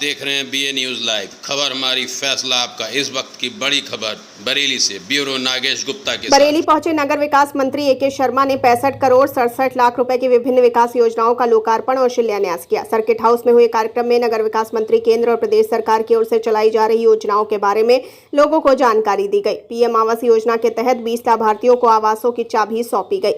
देख रहे हैं बीए न्यूज़ लाइव। खबर हमारी, फैसला आपका। इस वक्त की बड़ी खबर बरेली से, ब्यूरो नागेश गुप्ता के साथ। बरेली पहुंचे नगर विकास मंत्री ए.के. शर्मा ने 65 करोड़ 67 लाख रुपए की विभिन्न विकास योजनाओं का लोकार्पण और शिलान्यास किया। सर्किट हाउस में हुए कार्यक्रम में नगर विकास मंत्री केंद्र और प्रदेश सरकार की ओर से चलाई जा रही योजनाओं के बारे में लोगों को जानकारी दी गई। पीएम आवास योजना के तहत 20 लाभार्थियों को आवासों की चाबी सौंपी गई।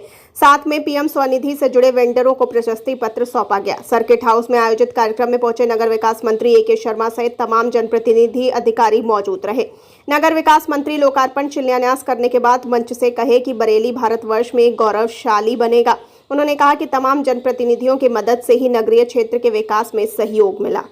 साथ में पीएम स्वनिधि से जुड़े वेंडरों को प्रशस्ति पत्र सौंपा गया। सर्किट हाउस में आयोजित कार्यक्रम में पहुंचे नगर विकास मंत्री ए.के. शर्मा सहित तमाम जनप्रतिनिधि अधिकारी मौजूद रहे। नगर विकास मंत्री लोकार्पण शिलान्यास करने के बाद मंच से कहे कि बरेली भारतवर्ष में एक गौरवशाली बनेगा। उन्होंने कहा कि तमाम जनप्रतिनिधियों की मदद से ही नगरीय क्षेत्र के विकास में सहयोग मिला।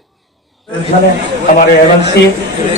हमारे हेमंत सिंह,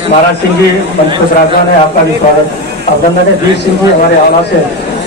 महाराज सिंह जी मंच पर विराजमान है, आपका भी स्वागत। अभिनंदन है। वीर सिंह जी हमारे आला से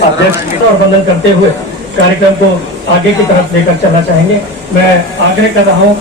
अध्यक्ष और वंदन करते हुए कार्यक्रम को आगे की तरफ लेकर चलना चाहेंगे। मैं आग्रह कर रहा हूँ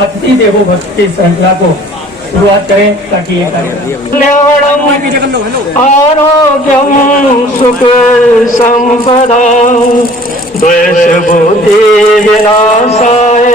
अतिथि देवो भव की श्रृंखला को शुरुआत करें ताकि ये आरोग्यम सुख संपदा द्वेष बुद्धि विनाशाय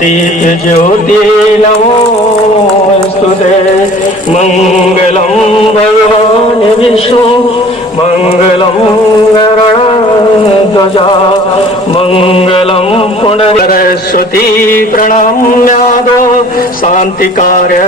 दीप ज्योति नमोस्तुते मंगलम भगवान विष्णु मंगलम गरुड़ध्वजा मंगलम पुनरस्वती प्रणम्यादो शांति कार्य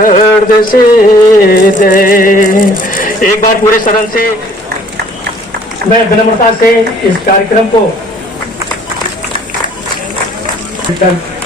से एक बार पूरे सदन से मैं विनम्रता से इस कार्यक्रम को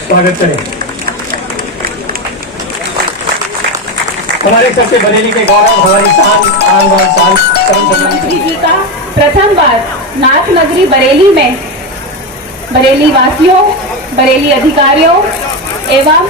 स्वागत करें। हमारे सबसे बरेली के गौरव, हमारी शान मंत्री जी का प्रथम बार नाथ नगरी बरेली में बरेली वासियों, बरेली अधिकारियों एवं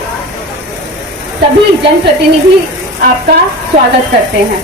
सभी जनप्रतिनिधि आपका स्वागत करते हैं।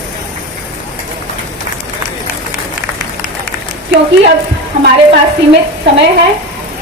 क्योंकि अब हमारे पास सीमित समय है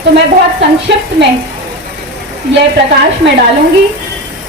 तो मैं बहुत संक्षिप्त में यह प्रकाश में डालूंगी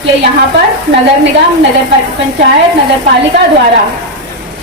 कि यहाँ पर नगर निगम, नगर पंचायत, नगर पालिका द्वारा,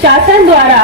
शासन द्वारा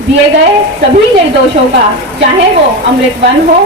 दिए गए सभी निर्देशों का, चाहे वो अमृत वन हो,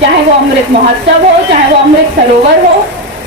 चाहे वो अमृत महोत्सव हो, चाहे वो अमृत सरोवर हो,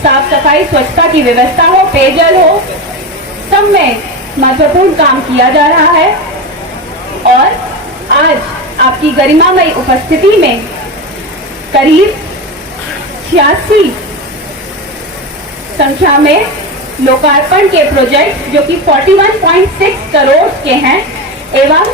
साफ सफाई स्वच्छता की व्यवस्था हो, पेयजल हो, सब में महत्वपूर्ण काम किया जा रहा है। और आज आपकी गरिमामयी उपस्थिति में करीब 86 संख्या में लोकार्पण के प्रोजेक्ट जो कि 41.6 करोड़ के हैं एवं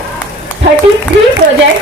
33 प्रोजेक्ट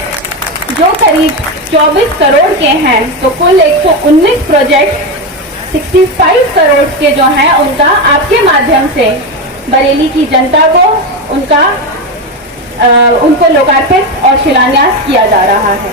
जो करीब 24 करोड़ के हैं, तो कुल 119 प्रोजेक्ट 65 करोड़ के जो हैं उनका आपके माध्यम से बरेली की जनता को उनको लोकार्पित और शिलान्यास किया जा रहा है।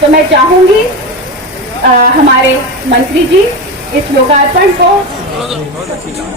तो मैं चाहूंगी हमारे मंत्री जी इस लोकार्पण को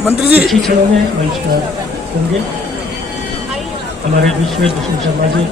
मंत्री जी क्षणों में मंच पर होंगे। हमारे बीच में दुष्यंत शर्मा जी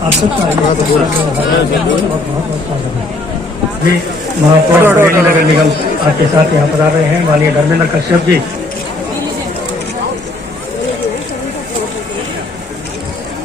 आप सबका महापौर बरेली नगर निगम आपके साथ यहाँ पधार रहे हैं। माननीय धर्मेंद्र कश्यप जी,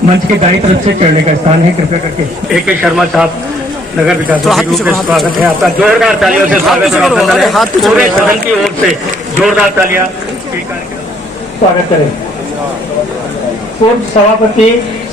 मंच के दाई तरफ से चढ़ने का स्थान है, कृपया करके ए.के. शर्मा साहब नगर विकास स्वागत है आपका। जोरदार तालियों से स्वागत है। पूरे सदन की ओर से जोरदार तालियां स्वागत करें। पूर्व सभापति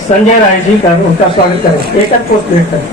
संजय राय जी का उनका स्वागत करें। एक पोस्ट वेट करें।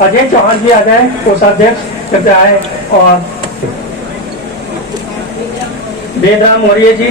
अजय चौहान जी आ जाए, कोषाध्यक्ष कृपया आए। और वेदराम मौर्य जी,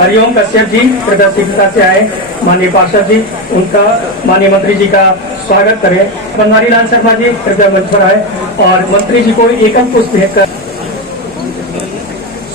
हरिओम कश्यप जी कृपया शीघ्रता से आए। माननीय पार्षद जी, उनका माननीय मंत्री जी का स्वागत करें। बनवारी लाल शर्मा जी कृपया मंच पर आए और मंत्री जी को एकम पुष्प भेंट कर।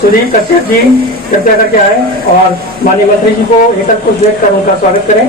सुदीप कश्यप जी कृपया करके आए और माननीय मंत्री जी को एकम पुष्प भेंट कर उनका स्वागत करें।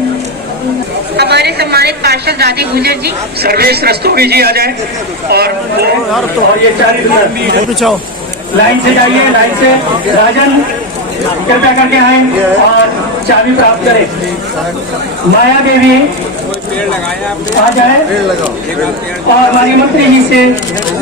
हमारे सम्मानित पार्षद राधे गुजर जी, सर्वेश रस्तोगी जी आ जाए और ये 40 लाइन से जाइए, लाइन से राजन कृपया करके आए और चाबी प्राप्त करें। माया देवी आ जाए और हमारी मंत्री जी से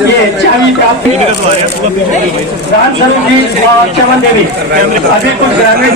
ये चाबी प्राप्त राम स्वरूप जी और चमन देवी। अभी कुछ ग्रामीण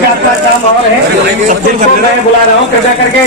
का काम और है जिनको मैं बुला रहा हूँ, कृपया करके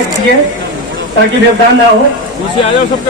ताकि व्यवधान ना हो।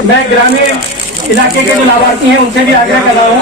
मैं ग्रामीण इलाके के जो लाभार्थी हैं उनसे भी आग्रह कर रहा हूँ।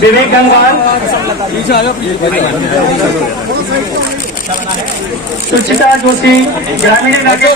विवेक गंगवार, सुचिता जोशी, ग्रामीण इलाके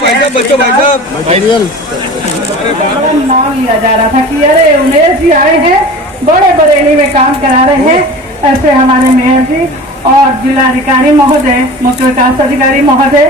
नाम लिया जा रहा था कि अरे उमेश जी आए हैं, बड़े बरेली में काम करा रहे हैं। ऐसे हमारे मेयर जी और जिलाधिकारी महोदय, मुख्य विकास अधिकारी महोदय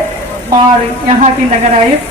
और यहाँ की नगर आयुक्त,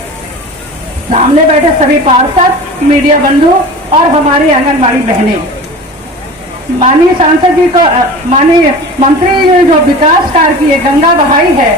सामने बैठे सभी पार्षद, मीडिया बंधु और हमारी आंगनबाड़ी बहनें, माननीय सांसद जी को, माननीय मंत्री जी जो विकास कार्य किए, गंगा बहाई है,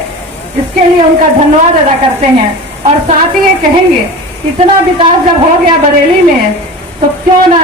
इसके लिए उनका धन्यवाद अदा करते हैं। और साथ ही ये कहेंगे, इतना विकास जब हो गया बरेली में तो क्यों ना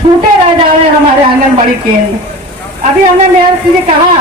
छूटे रह जा रहे हमारे आंगनबाड़ी केंद्र। अभी हमें मेयर जी कहा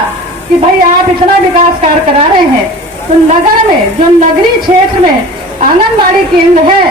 कि भाई आप इतना विकास कार्य करा रहे हैं तो नगर में, जो नगरीय क्षेत्र में आंगनबाड़ी केंद्र है,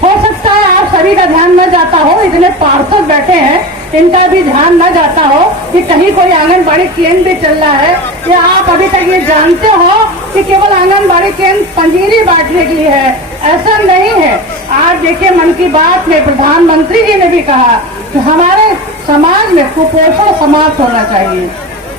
हो सकता है आप सभी का ध्यान न जाता हो, इतने पार्षद बैठे हैं इनका भी ध्यान न जाता हो कि कहीं कोई आंगनबाड़ी केंद्र भी चल रहा है। या आप अभी तक ये जानते हो कि केवल आंगनबाड़ी केंद्र पंजीरी बांटने के लिए है, ऐसा नहीं है। आज देखिए मन की बात में प्रधानमंत्री जी ने भी कहा कि हमारे समाज में कुपोषण समाप्त होना चाहिए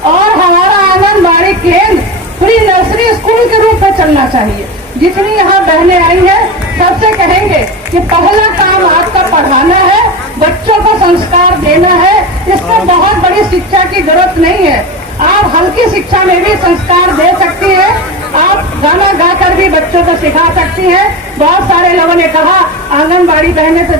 और हमारा आंगनबाड़ी केंद्र प्री नर्सरी स्कूल के रूप में चलना चाहिए। जितनी यहाँ बहनें आई हैं सबसे कहेंगे कि पहला काम आपका पढ़ाना है, बच्चों को संस्कार देना है। इसमें बहुत बड़ी शिक्षा की जरूरत नहीं है, आप हल्की शिक्षा में भी संस्कार दे सकती हैं। आप गाना गाकर भी बच्चों को सिखा सकती हैं। बहुत सारे लोगों ने कहा आंगनबाड़ी बहनें तो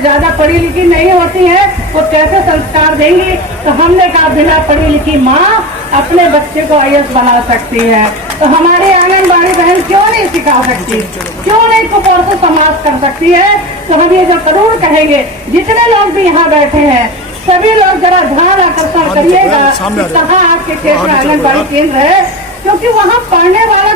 ज्यादा पढ़ी लिखी नहीं होती हैं, वो कैसे संस्कार देंगी, तो हमने कहा बिना पढ़ी लिखी माँ अपने बच्चे को IAS बना सकती है, तो हमारी आंगनबाड़ी बहन क्यों नहीं सिखा सकती, क्यों नहीं कुपोषण समाप्त कर सकती है। तो हम ये जो जरूर कहेंगे, जितने लोग भी यहाँ बैठे हैं सभी लोग जरा ध्यान आकर्षण करिएगा कहाँ आपके क्षेत्र में आंगनबाड़ी केंद्र है, क्योंकि वहाँ पढ़ने वाला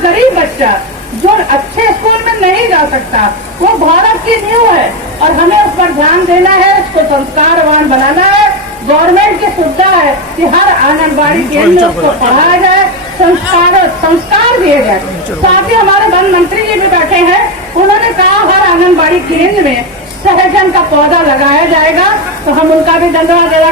गरीब बच्चा जो अच्छे स्कूल में नहीं जा सकता, वो भारत की नींव है और हमें उस पर ध्यान देना है, उसको संस्कारवान बनाना है। गवर्नमेंट की सुविधा है कि हर आंगनबाड़ी केंद्र को पढ़ाया जाए, संस्कार दिए जाए। साथ ही हमारे वन मंत्री जी भी बैठे हैं, उन्होंने कहा हर आंगनबाड़ी केंद्र में सहजन का पौधा लगाया जाएगा, तो हम उनका भी धन्यवाद अदा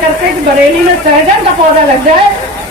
करते हैं कि बरेली में सहजन का पौधा लग जाए,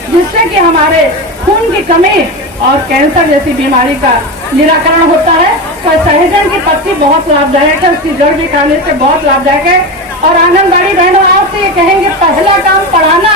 जिससे कि हमारे खून की कमी और कैंसर जैसी बीमारी का निराकरण होता है। तो सहजन की पत्ती बहुत लाभदायक है, उसकी जड़ भी खाने से बहुत लाभदायक है। और आंगनबाड़ी बहनों आपसे ये कहेंगे, पहला काम पढ़ाना,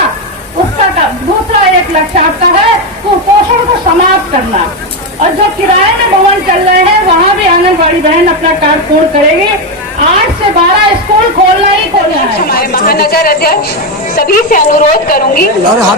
उसका दूसरा एक लक्ष्य आपका है कुपोषण को समाप्त करना। और जो किराए में भवन चल रहे हैं वहाँ भी आंगनबाड़ी बहन अपना कार्य पूर्ण करेगी। 8 से 12 स्कूल खोलना ही खोलना है। हमारे महानगर अध्यक्ष सभी से अनुरोध करूंगी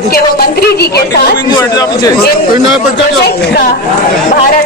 कि वो मंत्री जी के साथ इन प्रोजेक्ट का भारत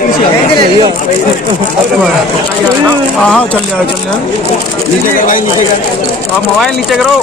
मोबाइल नीचे करो।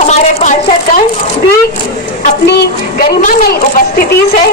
हमारे पार्षदगण भी अपनी गरिमामयी उपस्थिति से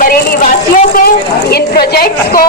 बरेली वासियों को इन प्रोजेक्ट्स को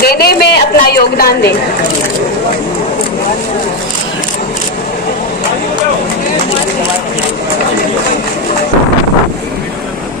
देने में अपना योगदान दें।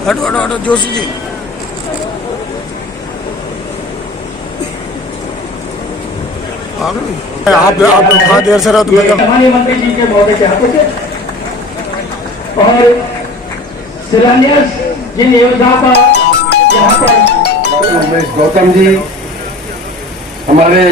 हटो हटो हटो जोशी जी। आप थोड़ा देर से रहो तो माननीय मंत्री जी के महोदय के हाथों से और शिलान्यास जिन योजनाओं का यहाँ पर उमेश गौतम जी, हमारे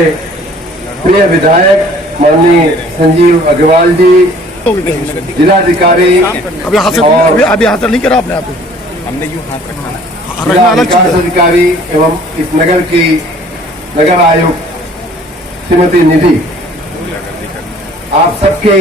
प्रिय विधायक माननीय संजीव अग्रवाल जी, जिलाधिकारी अभी हासिल नहीं करा आपने। आप हमने यूं हाथ रखना, जिला विकास अधिकारी एवं इस नगर की नगर आयुक्त श्रीमती निधि, आप सबके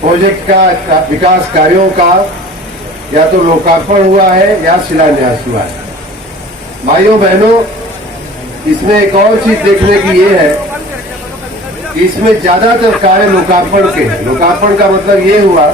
प्रोजेक्ट का विकास कार्यों का या तो लोकार्पण हुआ है या शिलान्यास हुआ है। भाइयों बहनों, इसमें एक और चीज देखने की ये है कि इसमें ज्यादातर कार्य लोकार्पण के हैं। लोकार्पण का मतलब ये हुआ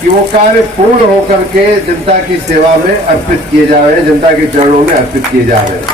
कि वो कार्य पूर्ण होकर के जनता की सेवा में अर्पित किए जा रहे हैं, जनता के चरणों में अर्पित किए जा रहे हैं।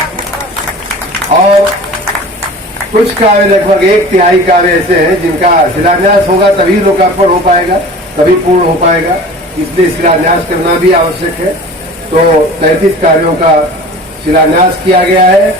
और कुछ कार्य, लगभग 1/3 कार्य ऐसे हैं जिनका शिलान्यास होगा तभी लोकार्पण हो पाएगा, तभी पूर्ण हो पाएगा, इसलिए शिलान्यास करना भी आवश्यक है। तो 33 कार्यों का शिलान्यास किया गया है।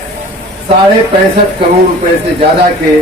65.5 करोड़ रुपए से ज्यादा के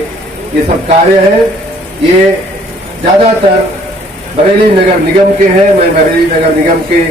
ये सब कार्य हैं। ये ज्यादातर बरेली नगर निगम के हैं। मैं बरेली नगर निगम के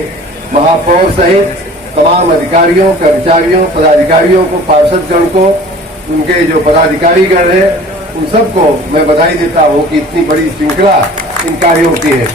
महापौर सहित तमाम अधिकारियों, कर्मचारियों, पदाधिकारियों को, पार्षदगण को, उनके जो पदाधिकारीगण हैं, उन सबको मैं बधाई देता हूं कि इतनी बड़ी श्रृंखला इन कार्यों की है।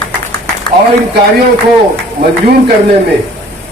और इन कार्यों को मंजूर करने में,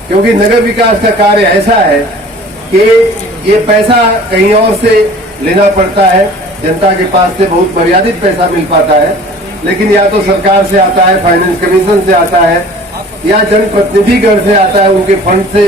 क्योंकि नगर विकास का कार्य ऐसा है कि ये पैसा कहीं और से लेना पड़ता है, जनता के पास से बहुत मर्यादित पैसा मिल पाता है, लेकिन या तो सरकार से आता है, फाइनेंस कमीशन से आता है, या जनप्रतिनिधिगण से आता है, उनके फंड से,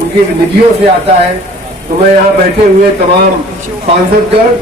उनकी निधियों से आता है। तो मैं यहाँ बैठे हुए तमाम सांसदगण,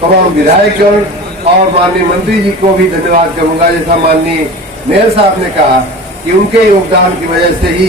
तमाम विधायकगण और माननीय मंत्री जी को भी धन्यवाद करूंगा। जैसा माननीय मेयर साहब ने कहा कि उनके योगदान की वजह से ही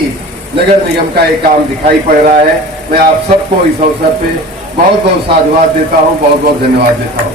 नगर निगम का एक काम दिखाई पड़ रहा है। मैं आप सबको इस अवसर पे बहुत बहुत साधुवाद देता हूँ, बहुत बहुत धन्यवाद देता हूँ।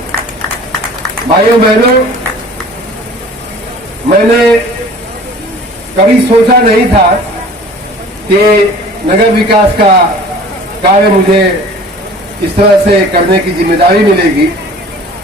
भाइयों बहनों, मैंने कभी सोचा नहीं था कि नगर विकास का कार्य मुझे इस तरह से करने की जिम्मेदारी मिलेगी,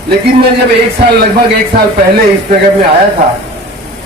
लेकिन मैं जब लगभग एक साल पहले इस नगर में आया था,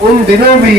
उन दिनों भी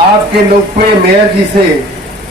आपके लोकप्रिय मेयर जी से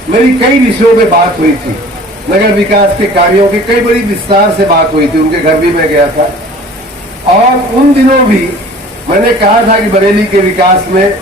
मेरी कई विषयों में बात हुई थी। नगर विकास के कार्यों की कई बड़ी विस्तार से बात हुई थी, उनके घर भी मैं गया था। और उन दिनों भी मैंने कहा था कि बरेली के विकास में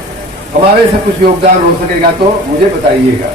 हमारे से कुछ योगदान हो सकेगा तो मुझे बताइएगा।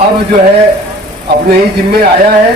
अब जो है अपने ही जिम्मे आया है।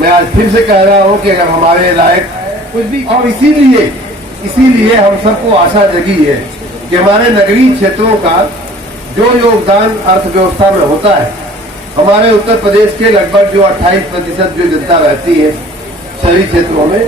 मैं आज फिर से कह रहा हूं कि अगर हमारे लायक कुछ भी, और इसीलिए हम सबको आशा जगी है कि हमारे नगरीय क्षेत्रों का जो योगदान अर्थव्यवस्था में होता है, हमारे उत्तर प्रदेश के लगभग जो 28% जो जनता रहती है शहरी क्षेत्रों में,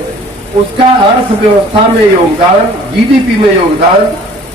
उसका अर्थव्यवस्था में योगदान, जीडीपी में योगदान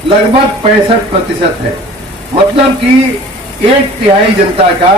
लगभग 65% है। मतलब कि 1/3 जनता का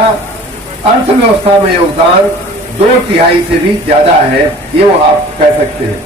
अर्थव्यवस्था में योगदान 2/3 से भी ज्यादा है, ये वो आप कह सकते हैं।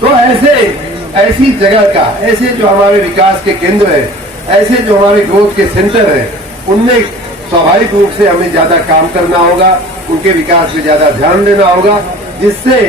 तो ऐसी जगह का, ऐसे जो हमारे विकास के केंद्र है, ऐसे जो हमारे ग्रोथ के सेंटर है, उनमें स्वाभाविक रूप से हमें ज्यादा काम करना होगा, उनके विकास में ज्यादा ध्यान देना होगा, जिससे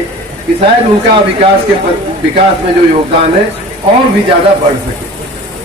कि शायद उनका विकास में जो योगदान है और भी ज्यादा बढ़ सके।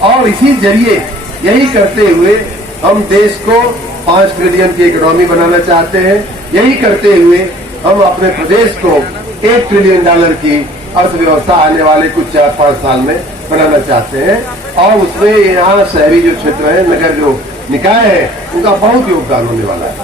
और इसी जरिए यही करते हुए हम देश को 5 ट्रिलियन की इकोनॉमी बनाना चाहते हैं। यही करते हुए हम अपने प्रदेश को $1 ट्रिलियन की अर्थव्यवस्था आने वाले कुछ 4-5 साल में बनाना चाहते हैं। और उसमें यहाँ शहरी जो क्षेत्र है, नगर जो निकाय है, उनका बहुत योगदान होने वाला है।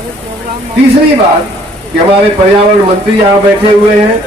तीसरी बात कि हमारे पर्यावरण मंत्री यहाँ बैठे हुए हैं।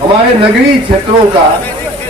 हमारे नगरीय क्षेत्रों का,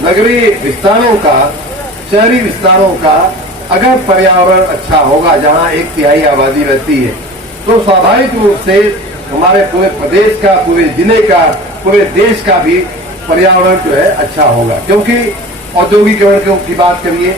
नगरीय विस्तारों का, शहरी विस्तारों का अगर पर्यावरण अच्छा होगा, जहाँ 1/3 आबादी रहती है, तो स्वाभाविक रूप से हमारे पूरे प्रदेश का, पूरे जिले का, पूरे देश का भी पर्यावरण जो है अच्छा होगा। क्योंकि औद्योगिकरण की बात करिए,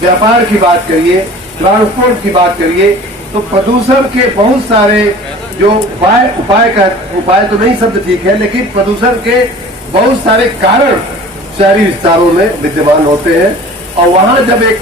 व्यापार की बात करिए, ट्रांसपोर्ट की बात करिए, तो प्रदूषण के बहुत सारे जो उपाय तो नहीं शब्द ठीक है, लेकिन प्रदूषण के बहुत सारे कारण शहरी विस्तारों में विद्यमान होते हैं। और वहां जब एक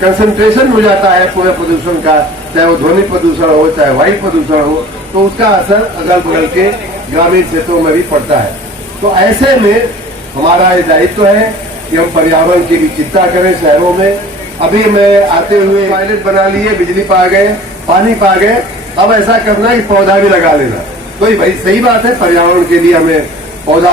कंसंट्रेशन हो जाता है पूरे प्रदूषण का, चाहे वो ध्वनि प्रदूषण हो, चाहे वायु प्रदूषण हो, तो उसका असर अगल बगल के ग्रामीण क्षेत्रों में भी पड़ता है। तो ऐसे में हमारा ये दायित्व है कि हम पर्यावरण की भी चिंता करें शहरों में। अभी मैं आते हुए टॉयलेट बना लिए, बिजली पा गए, पानी पा गए, अब ऐसा करना है कि पौधा भी लगा लेना। तो ये भाई सही बात है, पर्यावरण के लिए हमें पौधा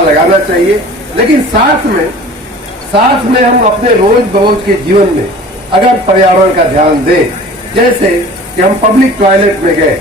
लगाना चाहिए, लेकिन साथ में हम अपने रोज बरोज के जीवन में अगर पर्यावरण का ध्यान दें, जैसे कि हम पब्लिक टॉयलेट में गए,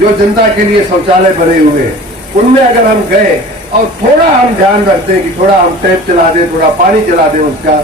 जो जनता के लिए शौचालय बने हुए हैं, उनमें अगर हम गए और थोड़ा हम ध्यान रखते हैं कि थोड़ा हम टैप चला दें, थोड़ा पानी चला दें, उसका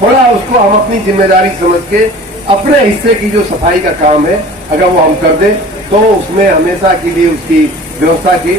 थोड़ा उसको हम अपनी जिम्मेदारी समझ के अपने हिस्से की जो सफाई का काम है अगर वो हम कर दें, तो उसमें हमेशा के लिए उसकी व्यवस्था की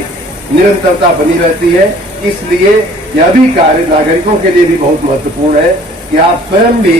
निरंतरता बनी रहती है। इसलिए यह भी कार्य नागरिकों के लिए भी बहुत महत्वपूर्ण है कि आप स्वयं भी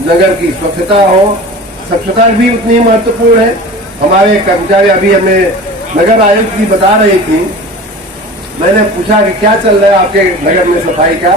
नगर की स्वच्छता भी उतनी महत्वपूर्ण है। हमारे कर्मचारी, अभी हमें नगर आयुक्त जी बता रही थी, मैंने पूछा कि क्या चल रहा है आपके नगर में सफाई का,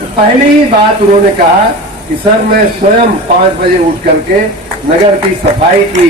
तो पहली ही बात उन्होंने कहा कि सर मैं स्वयं 5 बजे उठ करके नगर की सफाई की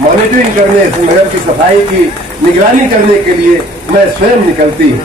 मॉनिटरिंग करने, नगर की सफाई की निगरानी करने के लिए मैं स्वयं निकलती हूँ।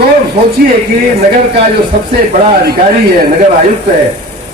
तो सोचिए कि नगर का जो सबसे बड़ा अधिकारी है, नगर आयुक्त है,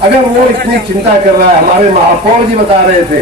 अगर वो इतनी चिंता कर रहा है। हमारे महापौर जी बता रहे थे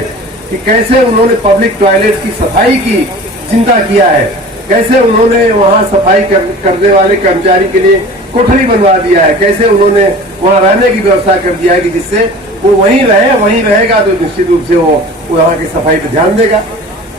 कि कैसे उन्होंने पब्लिक टॉयलेट की सफाई की चिंता किया है, कैसे उन्होंने वहां सफाई करने वाले कर्मचारी के लिए कोठरी बनवा दिया है, कैसे उन्होंने वहां रहने की व्यवस्था कर दिया है कि जिससे वो वहीं रहेगा तो निश्चित रूप से वो वहां की सफाई पर ध्यान देगा।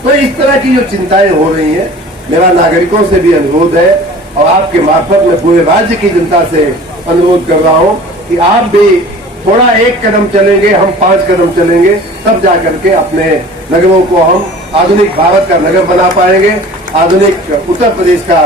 तो इस तरह की जो चिंताएं हो रही हैं, मेरा नागरिकों से भी अनुरोध है और आपके मार्फत में पूरे राज्य की जनता से अनुरोध कर रहा हूं कि आप भी थोड़ा एक कदम चलेंगे, हम 5 कदम चलेंगे, तब जाकर के अपने नगरों को हम आधुनिक भारत का नगर बना पाएंगे, आधुनिक उत्तर प्रदेश का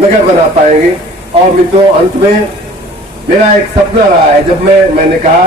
नगर बना पाएंगे। और मित्रों, अंत में मेरा एक सपना रहा है। जब मैंने कहा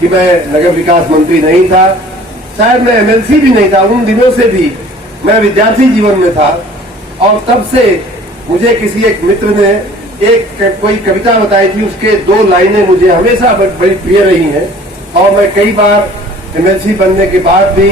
कि मैं नगर विकास मंत्री नहीं था, शायद मैं एमएलसी भी नहीं था, उन दिनों से भी मैं विद्यार्थी जीवन में था, और तब से मुझे किसी एक मित्र ने कोई कविता बताई थी, उसके 2 लाइनें मुझे हमेशा बड़ी प्रिय रही हैं। और मैं कई बार एमएलसी बनने के बाद भी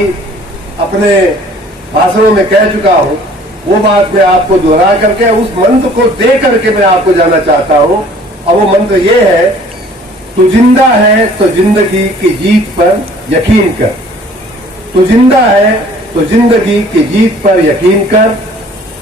अपने भाषणों में कह चुका हूं। वो बात मैं आपको दोहरा करके उस मंत्र को दे करके मैं आपको जाना चाहता हूं। और वो मंत्र ये है, तू जिंदा है तो जिंदगी की जीत पर यकीन कर, तू जिंदा है तो जिंदगी की जीत पर यकीन कर,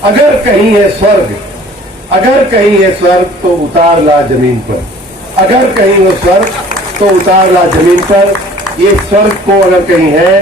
अगर कहीं है स्वर्ग, अगर कहीं है स्वर्ग तो उतार ला जमीन पर, अगर कहीं हो स्वर्ग तो उतार ला जमीन पर। ये स्वर्ग को अगर कहीं है,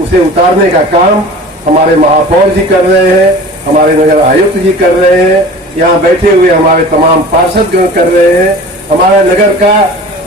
उसे उतारने का काम हमारे महापौर जी कर रहे हैं, हमारे नगर आयुक्त जी कर रहे हैं, यहाँ बैठे हुए हमारे तमाम पार्षदगण कर रहे हैं, हमारा नगर का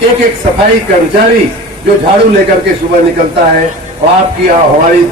एक एक सफाई कर्मचारी जो झाड़ू लेकर के सुबह निकलता है और आपकी हमारी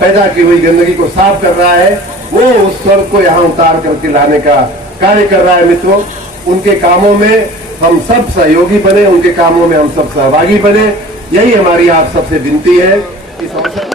पैदा की हुई गंदगी को साफ कर रहा है, वो उस स्वर्ग को यहाँ उतार करके लाने का कार्य कर रहा है। मित्रों, उनके कामों में हम सब सहयोगी बने, उनके कामों में हम सब सहभागी बने, यही हमारी आप सबसे विनती है। इस अवसर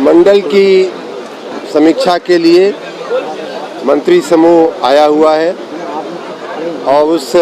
मंडल की समीक्षा के लिए मंत्री समूह आया हुआ है और उस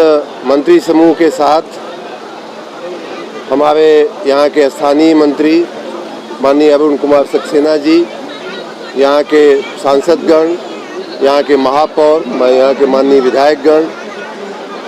मंत्री समूह के साथ हमारे यहाँ के स्थानीय मंत्री माननीय अरुण कुमार सक्सेना जी, यहाँ के सांसदगण, यहाँ के महापौर, यहाँ के माननीय विधायकगण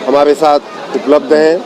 हमारे साथ उपलब्ध हैं।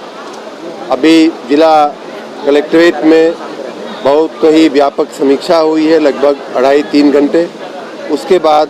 अभी जिला कलेक्ट्रेट में बहुत ही व्यापक समीक्षा हुई है, लगभग 2.5-3 घंटे। उसके बाद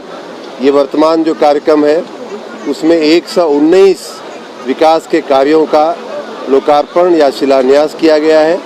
ये वर्तमान जो कार्यक्रम है उसमें 119 विकास के कार्यों का लोकार्पण या शिलान्यास किया गया है,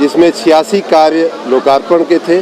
जिसमें 86 कार्य लोकार्पण के थे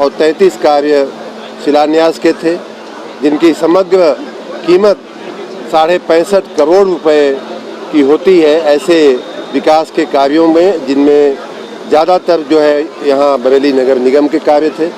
और 33 कार्य शिलान्यास के थे, जिनकी समग्र कीमत 65.5 करोड़ रुपए की होती है। ऐसे विकास के कार्यों में जिनमें ज़्यादातर जो है यहाँ बरेली नगर निगम के कार्य थे,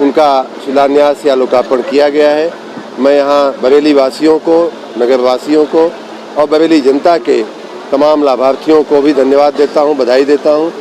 उनका शिलान्यास या लोकार्पण किया गया है। मैं यहाँ बरेली वासियों को, नगर वासियों को और बरेली जनता के तमाम लाभार्थियों को भी धन्यवाद देता हूँ, बधाई देता हूँ।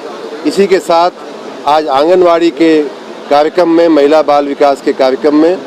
इसी के साथ आज आंगनवाड़ी के कार्यक्रम में, महिला बाल विकास के कार्यक्रम में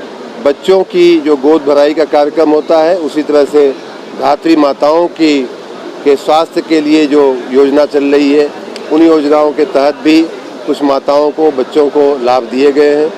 बच्चों की जो गोद भराई का कार्यक्रम होता है, उसी तरह से धात्री माताओं के स्वास्थ्य के लिए जो योजना चल रही है, उन योजनाओं के तहत भी कुछ माताओं को, बच्चों को लाभ दिए गए हैं।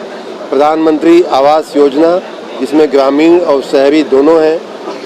प्रधानमंत्री आवास योजना, जिसमें ग्रामीण और शहरी दोनों हैं,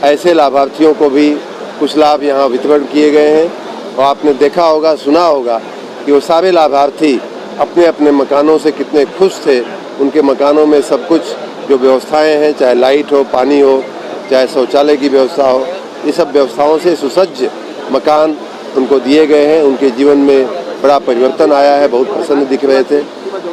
ऐसे लाभार्थियों को भी कुछ लाभ यहाँ वितरण किए गए हैं। और आपने देखा होगा, सुना होगा कि वो सारे लाभार्थी अपने अपने मकानों से कितने खुश थे। उनके मकानों में सब कुछ जो व्यवस्थाएं हैं, चाहे लाइट हो, पानी हो, चाहे शौचालय की व्यवस्था हो, ये सब व्यवस्थाओं से सुसज्ज मकान उनको दिए गए हैं। उनके जीवन में बड़ा परिवर्तन आया है, बहुत प्रसन्न दिख रहे थे।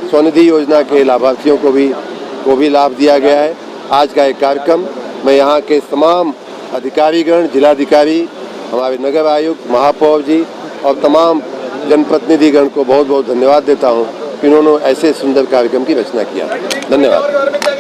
स्वनिधि योजना के लाभार्थियों को भी लाभ दिया गया है। आज का एक कार्यक्रम मैं यहाँ के तमाम अधिकारीगण, जिलाधिकारी, हमारे नगर आयुक्त, महापौर जी और तमाम जनप्रतिनिधिगण को बहुत बहुत धन्यवाद देता हूँ कि उन्होंने ऐसे सुंदर कार्यक्रम की रचना किया। धन्यवाद।